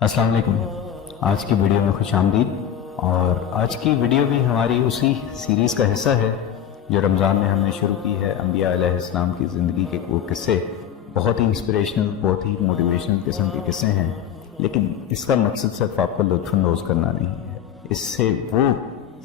अस्सलाम वालेकुम। आज की वीडियो में खुश आमदीद। और आज की वीडियो भी हमारी उसी सीरीज़ का हिस्सा है जो रमज़ान में हमने शुरू की है। अंबिया अलैहिस्सलाम की ज़िंदगी के वो किस्से बहुत ही इंस्पिरेशनल, बहुत ही मोटिवेशनल किस्म के किस्से हैं, लेकिन इसका मकसद सिर्फ आपको लुत्फ़अंदोज़ करना नहीं है। इससे वो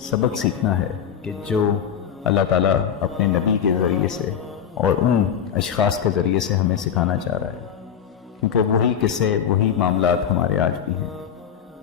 सबक सीखना है कि जो अल्लाह ताला अपने नबी के ज़रिए से और उन अशख़ास के ज़रिए से हमें सिखाना चाह रहा है, क्योंकि वही किस्से, वही मामलात हमारे आज भी हैं।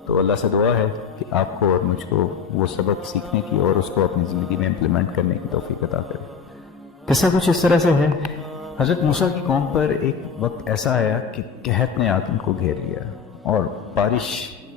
तो अल्लाह से दुआ है कि आपको और मुझको वो सबक सीखने की और उसको अपनी ज़िंदगी में इम्प्लीमेंट करने की तौफीक अता करे। किस्सा कुछ इस तरह से है। हज़रत मूसा की कौम पर एक वक्त ऐसा आया कि कहत ने आग को घेर लिया और बारिश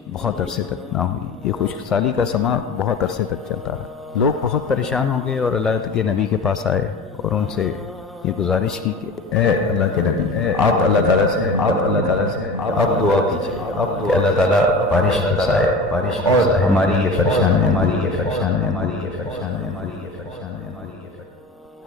बहुत अरसे तक ना हुई। ये खुशहाली का समा बहुत अरसे तक चलता रहा। लोग बहुत परेशान हो गए और अल्लाह के नबी के पास आए और उनसे ये गुजारिश की कि ए अल्लाह के नबी, आप अल्लाह ताला से आप दुआ कीजिए, आप अल्लाह ताला बारिश बरसाए, बारिश और हमारी ये परेशानी,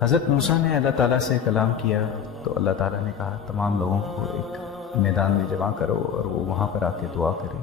हज़रत मूसा ने अल्लाह ताला से कलाम किया तो अल्लाह ताला ने कहा तमाम लोगों को एक मैदान में जमा करो और वो वहाँ पर आके दुआ करें।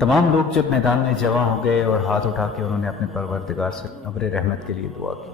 तमाम लोग जब मैदान में जमा हो गए और हाथ उठा के उन्होंने अपने परवरदिगार से अब्र रहमत के लिए दुआ की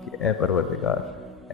कि ए परवरदिगार,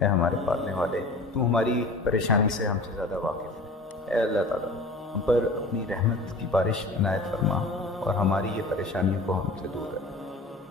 ए हमारे पालने वाले, तू हमारी परेशानी से हमसे ज़्यादा वाकिफ़ है। ए अल्लाह ताला, हम पर अपनी रहमत की बारिश इनायत फरमा और हमारी ये परेशानियों को हमसे दूर कर।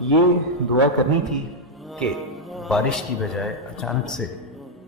ये दुआ करनी थी कि बारिश की बजाय अचानक से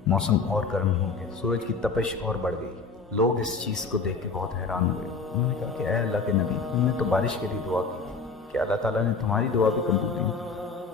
मौसम और गर्म हो गया, सूरज की तपिश और बढ़ गई। लोग इस चीज़ को देख के बहुत हैरान हुए। उन्होंने कहा कि ए अल्लाह के नबी, तुमने तो बारिश के लिए दुआ की थी, कि अल्लाह ताला ने तुम्हारी दुआ भी कबूल की?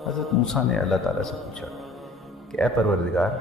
हज़रत मूसा ने अल्लाह ताला से पूछा कि ए परवरदिगार,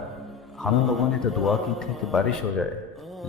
हम लोगों ने तो दुआ की थी कि बारिश हो जाए,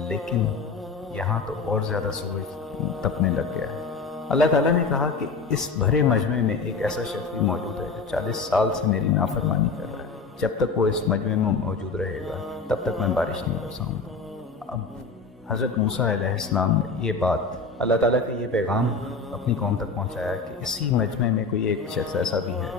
लेकिन यहाँ तो और ज़्यादा सूरज तपने लग गया है। अल्लाह ताला ने कहा कि इस भरे मजमे में एक ऐसा शख्स भी मौजूद है जो 40 साल से मेरी नाफरमानी कर रहा है। जब तक वो इस मजमे में मौजूद रहेगा तब तक मैं बारिश नहीं बरसाऊंगा। अब हज़रत मूसा अलैहिस्सलाम ने ये बात, अल्लाह ताला का ये पैगाम अपनी कौम तक पहुँचाया कि इसी मजमे में कोई एक शख्स ऐसा भी है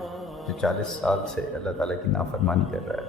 जो 40 साल से अल्लाह ताला की नाफरमानी कर रहा है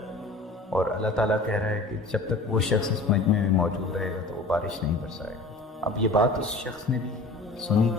और अल्लाह ताला कह रहा है कि जब तक वो शख्स इस मजमे में मौजूद रहेगा तो वो बारिश नहीं बरसाएगा। अब ये बात उस शख्स ने भी सुनी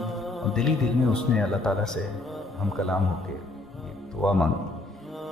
और दिल में उसने अल्लाह ताला से हम कलाम होकर ये दुआ मांगी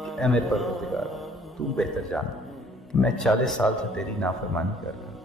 कि ए मेरे परवरदिगार, तू बेहतर जान कि मैं 40 साल से तेरी नाफरमानी कर रहा हूँ।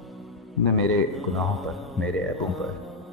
ने मेरे गुनाहों पर, मेरे ऐबों पर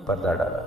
पर्दा डाला,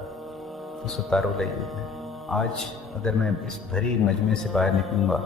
तो सतारो लई है। आज अगर मैं इस भरी मजमे से बाहर निकलूँगा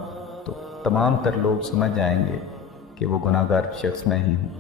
तो तमाम तर लोग समझ जाएंगे कि वो गुनाहगार शख्स मैं ही हूँ।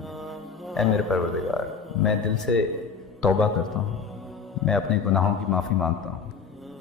ऐ मेरे परवरदिगार, मैं दिल से तौबा करता हूँ, मैं अपने गुनाहों की माफ़ी मांगता हूँ।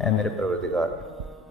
ऐ मेरे परवरदिगार,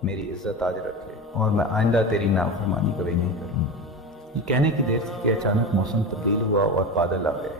मेरी इज़्ज़त आज रखे और मैं आइंदा तेरी नाफरमानी कभी नहीं करूँगा। ये कहने की देर थी कि अचानक मौसम तब्दील हुआ और बादल आ गए।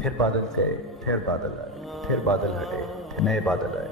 फिर बादल गए, फिर बादल आए, फिर बादल हटे, फिर नए बादल आए।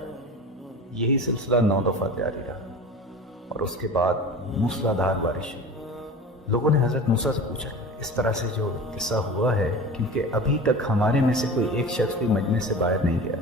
यही सिलसिला 9 दफ़ा जारी रहा और उसके बाद मूसलाधार बारिश हुई। लोगों ने हज़रत मूसा से पूछा इस तरह से जो किस्सा हुआ है, क्योंकि अभी तक हमारे में से कोई एक शख्स भी मजमे से बाहर नहीं गया।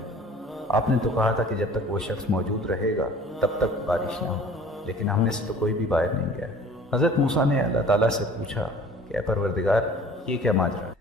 आपने तो कहा था कि जब तक वो शख्स मौजूद रहेगा तब तक बारिश ना हो, लेकिन हमने से तो कोई भी बाहर नहीं गया। हज़रत मूसा ने अल्लाह ताला से पूछा कि ए परवरदिगार, ये क्या माजरा है?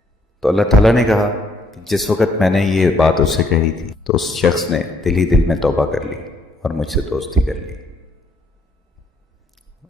तो अल्लाह ताला ने कहा कि जिस वक़्त मैंने ये बात उससे कही थी तो उस शख्स ने दिल ही दिल में तौबा कर ली और मुझसे दोस्ती कर ली,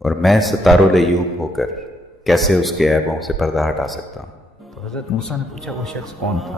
और मैं सितारों लयूब होकर कैसे उसके ऐबों से पर्दा हटा सकता हूँ। तो हज़रत मूसा ने पूछा वो शख्स कौन था?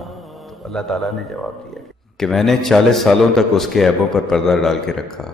तो अल्लाह ताला ने जवाब दिया कि मैंने 40 सालों तक उसके ऐबों पर पर्दा डाल के रखा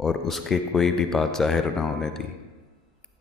और उसके कोई भी बात जाहिर ना होने दी,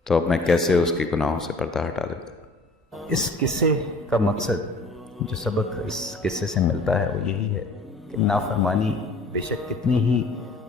तो अब मैं कैसे उसके गुनाहों से पर्दा हटा देता। इस किस्से का मकसद, जो सबक इस किस्से से मिलता है, वो यही है कि नाफरमानी बेशक कितनी ही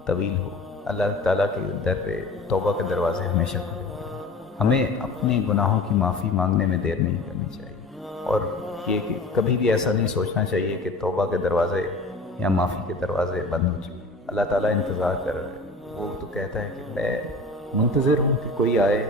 तवील हो, अल्लाह ताला के दर पे तौबा के दरवाजे हमेशा खुले हैं। हमें अपने गुनाहों की माफ़ी मांगने में देर नहीं करनी चाहिए और ये कि कभी भी ऐसा नहीं सोचना चाहिए कि तौबा के दरवाजे या माफ़ी के दरवाजे बंद हो जाए। अल्लाह ताला इंतज़ार कर रहा है। वो तो कहता है कि मैं मुंतज़िर हूँ कि कोई आए,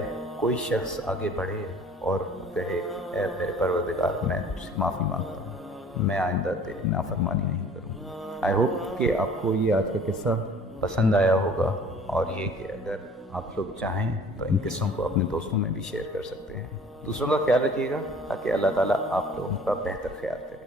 कोई शख्स आगे बढ़े और कहे ए मेरे परवरदिगार, मैं तुझसे माफ़ी मांगता हूँ, मैं आइंदा तेरी नाफरमानी नहीं करूँगा। आई होप कि आपको ये आज का किस्सा पसंद आया होगा और ये कि अगर आप लोग चाहें तो इन किस्सों को अपने दोस्तों में भी शेयर कर सकते हैं। दूसरों का ख्याल रखिएगा ताकि अल्लाह ताला आप लोगों का बेहतर ख्याल करे।